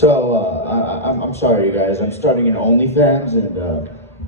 So, I'm sorry, you guys. I'm starting an OnlyFans, and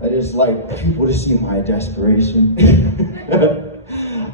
I just like people to see my desperation.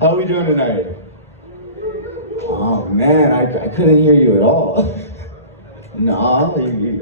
How are we doing tonight? Oh man, I couldn't hear you at all. No,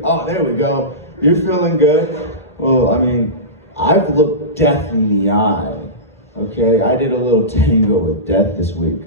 oh, there we go. You're feeling good? Well, I mean, I've looked death in the eye. Okay, I did a little tango with death this week.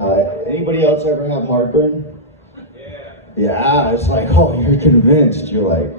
Anybody else ever have heartburn? Yeah, it's like, oh, you're convinced. You're like,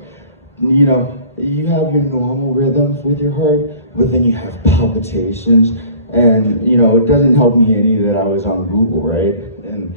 you know, you have your normal rhythms with your heart, but then you have palpitations. And, you know, it doesn't help me any that I was on Google, right? And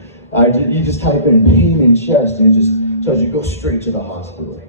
you just type in pain in chest and it just tells you go straight to the hospital.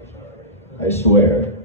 I swear.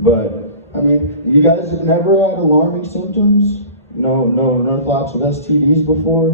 But, I mean, you guys have never had alarming symptoms? No thoughts of STDs before?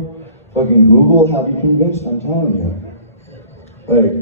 Fucking Google will have you convinced, I'm telling you. Like,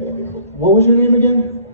what was your name again?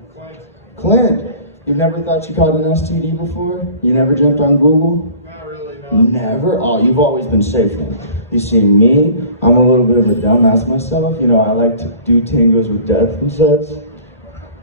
Clint. You've never thought you caught an STD before? You never jumped on Google? Not really, no. Never? Oh, you've always been safe then. You see me, I'm a little bit of a dumbass myself. You know, I like to do tangos with death and sets.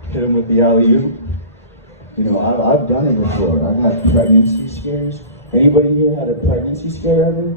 Hit him with the alley-oop. You know, I've done it before. I've had pregnancy scares. Anybody here had a pregnancy scare ever?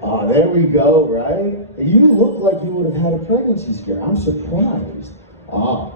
Oh, there we go, right? You look like you would have had a pregnancy scare. I'm surprised. Ah.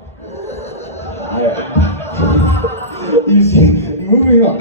You see, moving on.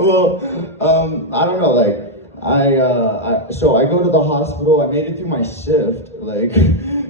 Well, I don't know, like, so I go to the hospital, I made it through my shift, like,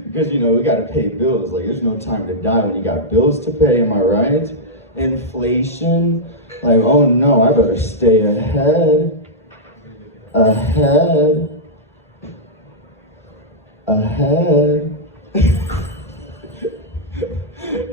because, you know, we gotta pay bills, like, there's no time to die when you got bills to pay, am I right? Inflation, like, oh no, I better stay ahead.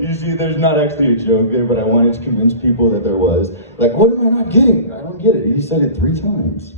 You see, there's not actually a joke there, but I wanted to convince people that there was. Like, what am I not getting? I don't get it. He said it 3 times.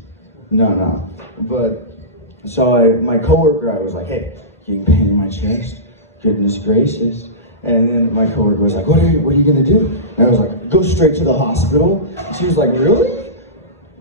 No. But, so my coworker, I was like, hey, getting pain in my chest? Goodness gracious. And then my coworker was like, what are you gonna do? And I was like, go straight to the hospital. And she was like, really?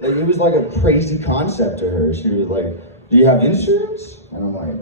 Like, it was like a crazy concept to her. She was like, do you have insurance? And I'm like,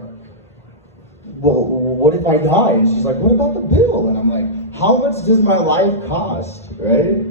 well, what if I die? And she's like, what about the bill? And I'm like, how much does my life cost, right?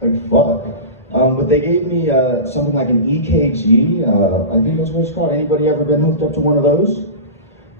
Like, fuck. But they gave me something like an EKG. I think that's what it's called. Anybody ever been hooked up to one of those?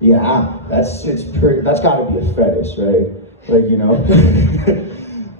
Yeah, that's gotta be a fetish, right? Like, you know?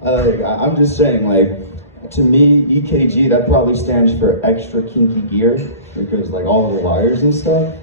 I'm just saying, like, to me, EKG, that probably stands for extra kinky gear, because like all of the wires and stuff.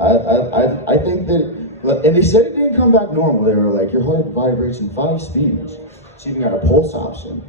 I think that, and they said it didn't come back normal. They were like, your heart vibrates in 5 speeds. It's even got a pulse option.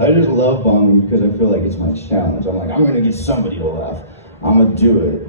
I just love bombing because I feel like it's my challenge. I'm like, I'm gonna get somebody to laugh. I'm gonna do it.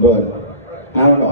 But I don't know.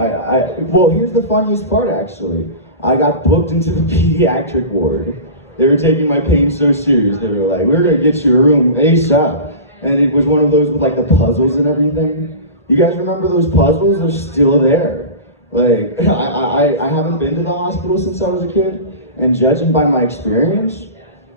Well, here's the funniest part actually. I got booked into the pediatric ward. They were taking my pain so serious. They were like, we're gonna get you a room ASAP. And it was one of those with like the puzzles and everything. You guys remember those puzzles? They're still there. Like, I haven't been to the hospital since I was a kid. And judging by my experience,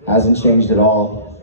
hasn't changed at all.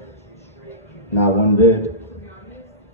Not one bit.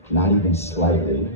Not even slightly.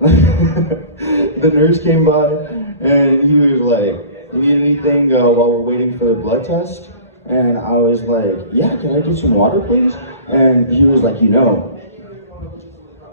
The nurse came by and he was like, you need anything while we're waiting for the blood test? And I was like, yeah, can I get some water, please? And he was like, you know,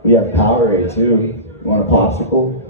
we have Powerade too. You want a popsicle?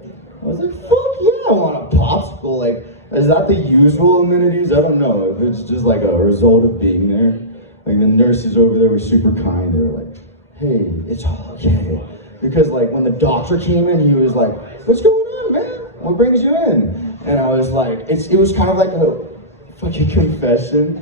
I was like, fuck yeah, I want a popsicle. Like, is that the usual amenities? I don't know if it's just like a result of being there. Like the nurses over there were super kind. They were like, hey, it's all okay. Because like when the doctor came in, he was like, what's going on, man? What brings you in? And I was like, it was kind of like a fucking confession.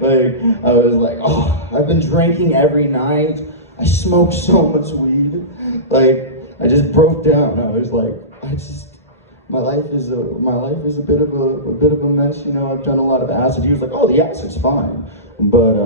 Like, I was like, oh, I've been drinking every night. I smoked so much weed. Like, I just broke down. I was like, my life is a bit of a mess, you know. I've done a lot of acid. He was like, oh, the acid's fine, but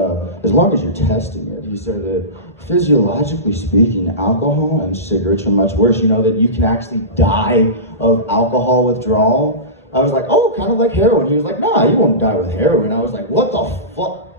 as long as you're testing it. He said that physiologically speaking, alcohol and cigarettes are much worse. You know that you can actually die of alcohol withdrawal. I was like, oh, kind of like heroin. He was like, nah, you won't die with heroin. I was like, what the fuck?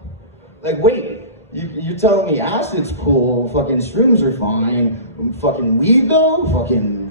Like, wait, you're telling me acid's cool, fucking shrooms are fine, fucking weed though,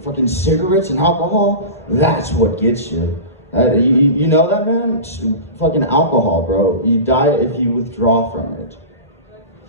fucking cigarettes and alcohol, that's what gets you. You know that, man? It's fucking alcohol, bro. You die if you withdraw from it.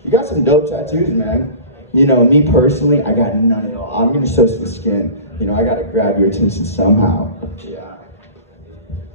You got some dope tattoos, man. You know, me personally, I got none at all. I'm gonna show some skin. You know, I gotta grab your attention somehow. Yeah.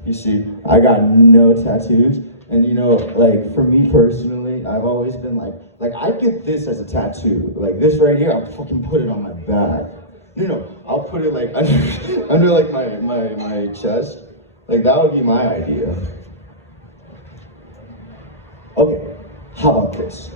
You see, I got no tattoos. And you know, like, for me personally, I've always been like I'd get this as a tattoo. Like, this right here, I'll fucking put it on my back. No, I'll put it, like, under like, my chest. Like, that would be my idea. Okay, how about this?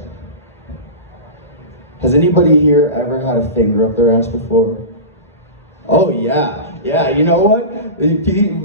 Has anybody here ever had a finger up their ass before? Oh yeah, you know what?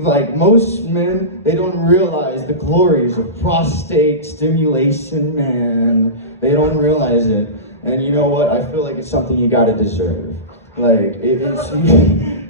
Like most men, they don't realize the glories of prostate stimulation, man. They don't realize it. And you know what? I feel like it's something you gotta deserve. Like, it's,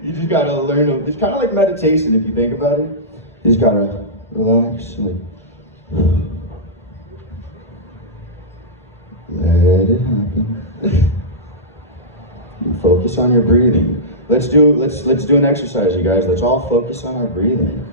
you just gotta learn, it's kind of like meditation if you think about it. You just gotta relax, like, let it happen. Focus on your breathing. Let's do an exercise, you guys. Let's all focus on our breathing.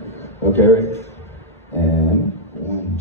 Okay, right? And 1,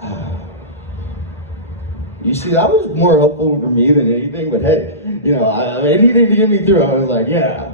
2, 3. You see, that was more helpful for me than anything. But hey, you know, anything to get me through, I was like, yeah.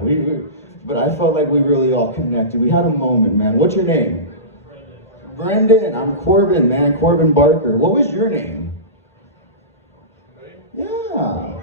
But I felt like we really all connected. We had a moment, man. What's your name? Brendan. I'm Corbin, man. Corbin Barker. What was your name? Yeah.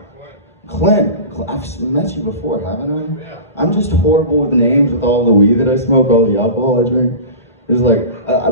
Clint. I've met you before, haven't I? Yeah. I'm just horrible with names, with all the weed that I smoke, all the alcohol I drink. It's like,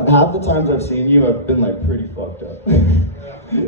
half the times I've seen you, I've been like pretty fucked up.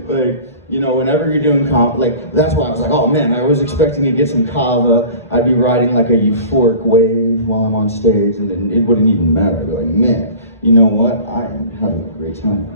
Like, you know, whenever you're doing like, that's why I was like, oh man, I was expecting to get some kava. I'd be riding like a euphoric wave while I'm on stage, and then it wouldn't even matter. I'd be like, man, you know what? I am having a great time.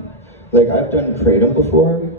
Like, I've done kratom before,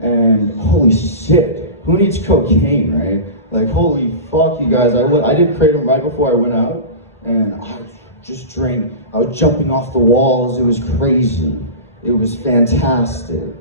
and holy shit, who needs cocaine, right? Like, holy fuck, you guys, I did kratom right before I went out, and I just drank, I was jumping off the walls, it was crazy. It was fantastic.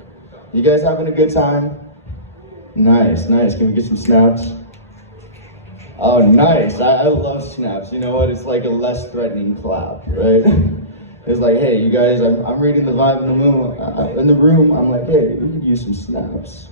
You guys having a good time? Nice. Can we get some snaps? Oh, nice. I love snaps. You know what? It's like a less threatening clap, right? It's like, hey, you guys, I'm reading the vibe in the room. I'm like, hey, we could use some snaps.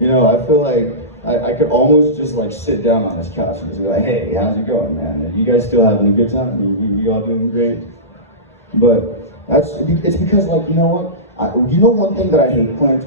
You know, I feel like I could almost just like sit down on this couch and just be like, hey, how's it going, man? Are you guys still having a good time? You all doing great? But it's because, like, you know what? You know one thing that I hate, Clint?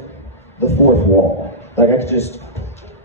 The fourth wall. Like, I could just,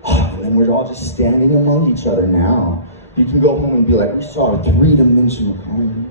and we're all just standing among each other now. You can go home and be like, we saw a 3-dimensional comedy.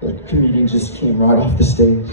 The comedian just came right off the stage.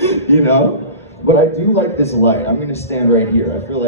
You know? But I do like this light. I'm gonna stand right here. I feel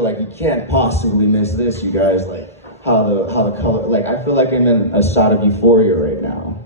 like you can't possibly miss this, you guys. Like how the color. Like, I feel like I'm in a shot of euphoria right now.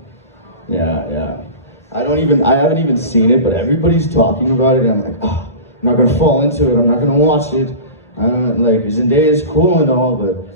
Yeah. I haven't even seen it, but everybody's talking about it. And I'm like, oh, I'm not gonna fall into it. I'm not gonna watch it. Like, Zendaya's cool and all, but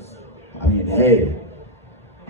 I mean, hey,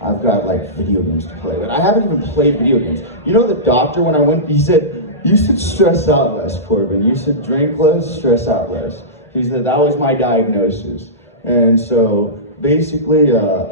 I've got like video games to play. But I haven't even played video games. You know, the doctor, when I went, he said, you should stress out less, Corbin. You should drink less, stress out less. He said that was my diagnosis. And so basically,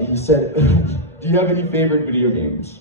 he said, do you have any favorite video games?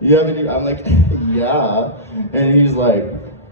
Do you have any? I'm like, yeah. And he was like,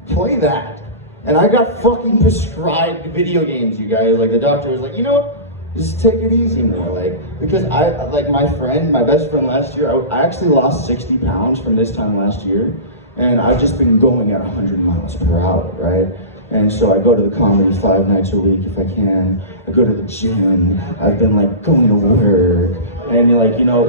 play that. And I got fucking prescribed video games, you guys. Like, the doctor was like, you know, just take it easy more. Like, because my best friend last year, I actually lost 60 pounds from this time last year. And I've just been going at 100 miles per hour, right? And so I go to the comedy 5 nights a week if I can. I go to the gym. I've been like going to work. And you're like, you know,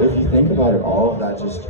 if you think about it, all of that just,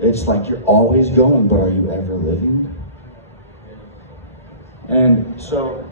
it's like you're always going, but are you ever living? And so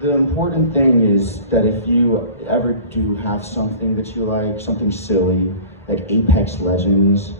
the important thing is that if you ever do have something that you like, something silly, like Apex Legends,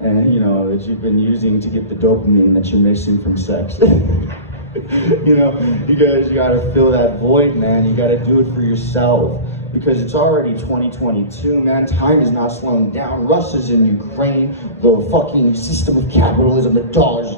and you know, that you've been using to get the dopamine that you're missing from sex. You know, you guys gotta fill that void, man. You gotta do it for yourself. because it's already 2022, man. Time is not slowing down. Russia's in Ukraine. The fucking system of capitalism, the dollars.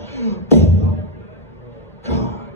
God.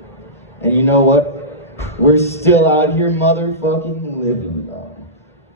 And you know what? We're still out here motherfucking living, though.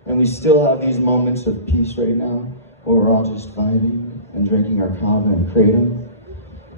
And we still have these moments of peace right now, where we're all just vibing and drinking our kava and kratom.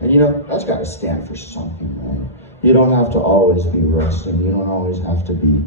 And you know, that's gotta stand for something, right? You don't have to always be Russian. You don't always have to be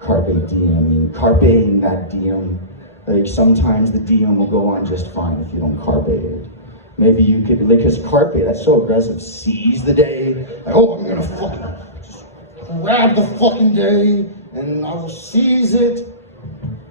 carpe diem, carpeing that diem. Like, sometimes the diem will go on just fine if you don't carpe it. Maybe you could, like, because carpe, that's so aggressive, seize the day. Like, oh, I'm gonna fucking just grab the fucking day, and I will seize it.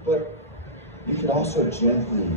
But you could also gently,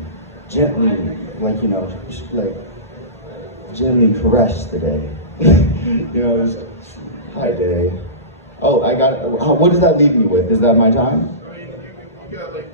like, you know, just like, gently caress the day. You know, just, hi day. Oh, what does that leave me with? Is that my time? You got like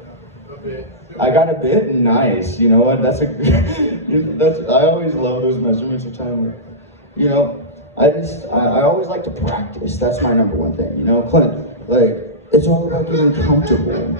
a bit. I got a bit? Nice. You know what? I always love those measurements of time. You know, I always like to practice. That's my number one thing. You know, Clint, like, it's all about getting comfortable.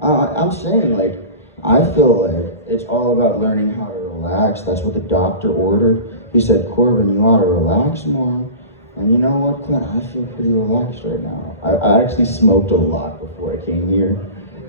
I'm saying, like, I feel like it's all about learning how to relax. That's what the doctor ordered. He said, Corbin, you ought to relax more. And you know what, Clint? I feel pretty relaxed right now. I actually smoked a lot before I came here.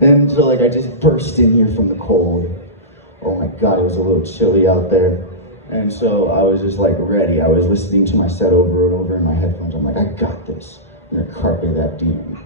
And so, like, I just burst in here from the cold. Oh my God, it was a little chilly out there. And so I was just, like, ready. I was listening to my set over and over in my headphones. I'm like, I got this. I'm gonna carpe that demon.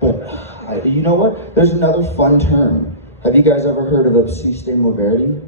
But, you know what? There's another fun term. Have you guys ever heard of Absisté Movéri?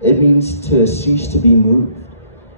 It means to cease to be moved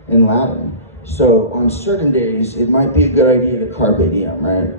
in Latin. So on certain days, it might be a good idea to carpe diem, right?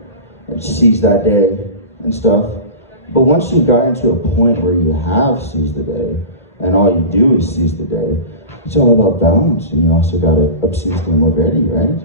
And seize that day and stuff. But once you've gotten to a point where you have seized the day, and all you do is seize the day, it's all about balance. And you also got to Absisté Movéri, right?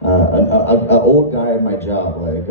An old guy at my job, like,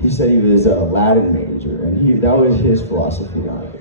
he said he was a Latin major, and that was his philosophy on it.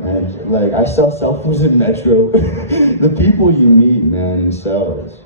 And like, I sell cell phones in Metro. The people you meet, man, in cells.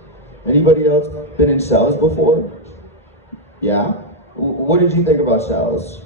Anybody else been in cells before? Yeah? What did you think about cells?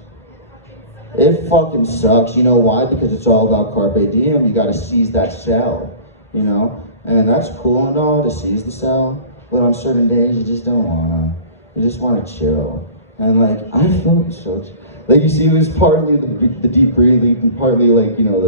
It fucking sucks. You know why? Because it's all about carpe diem. You gotta seize that cell, you know? And that's cool and all to seize the cell, but on certain days you just don't wanna. You just wanna chill. And like, I felt so, like, you see, it was partly the deep breathing, and partly, like, you know,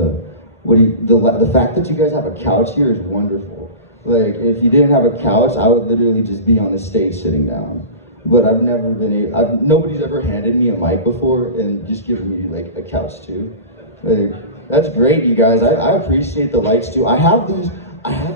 the fact that you guys have a couch here is wonderful. Like, if you didn't have a couch, I would literally just be on the stage sitting down. But I've never been able, nobody's ever handed me a mic before and just given me, like, a couch too. Like, that's great, you guys. I appreciate the lights too. I have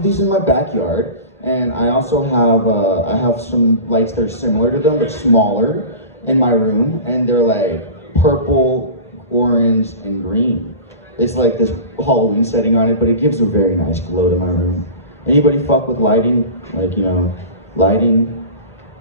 these in my backyard, and I also have, I have some lights that are similar to them, but smaller in my room, and they're like purple, orange, and green. It's like this Halloween setting on it, but it gives a very nice glow to my room. Anybody fuck with lighting? Like, you know, lighting,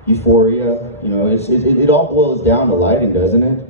euphoria, you know, it all boils down to lighting, doesn't it?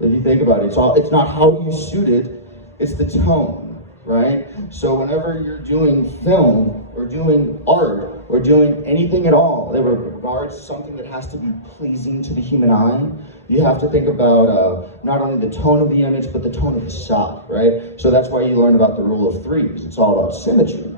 If you think about it, it's not how you shoot it, it's the tone, right? So whenever you're doing film or doing art or doing anything at all that regards something that has to be pleasing to the human eye, you have to think about not only the tone of the image, but the tone of the shot, right? So that's why you learn about the rule of threes. It's all about symmetry.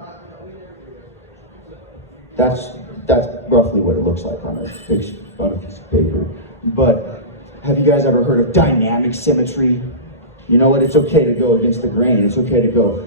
That's roughly what it looks like on a piece of paper. But have you guys ever heard of dynamic symmetry? You know what? It's okay to go against the grain. It's okay to go.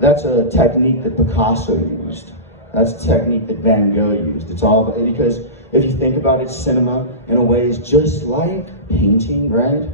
That's a technique that Picasso used. That's a technique that Van Gogh used. It's all about, because if you think about it, cinema in a way is just like painting, right?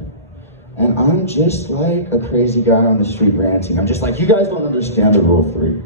And I'm just like a crazy guy on the street ranting. I'm just like, you guys don't understand the rule of three.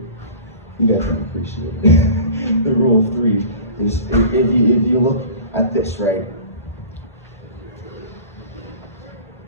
You guys don't appreciate it. The rule of three is, if you look at this, right?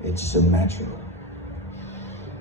It's symmetrical.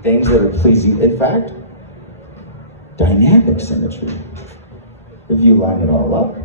Things that are pleasing. In fact, dynamic symmetry. If you line it all up,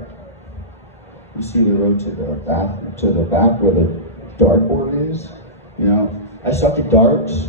you see the road to the back where the dartboard is. You know, I suck at darts.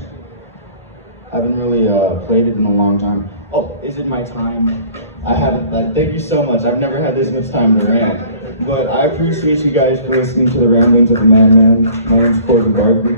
Haven't really played it in a long time. Oh, is it my time? I haven't. Thank you so much. I've never had this much time to rant. But I appreciate you guys for listening to the ramblings of the man. My name's Corbin Barkley.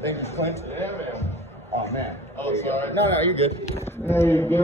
Thank you, Clint. Yeah, man. Oh man. Oh, sorry. No, you're good. There you go.